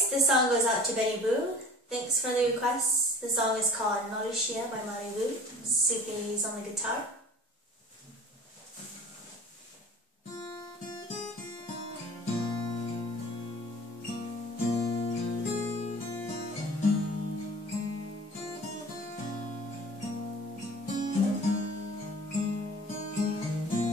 Boys, this song goes out to Betty Boo. Thanks for the request. The song is called Mauricia by Molly Boo. Suki's on the guitar.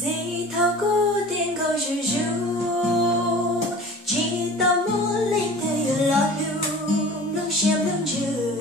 Dây thao cô tiếng câu ru ru, chỉ tao muốn lên từ lo lu, lúc xem lúc trừ,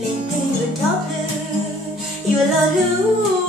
lên từ top lu, yêu lo lu.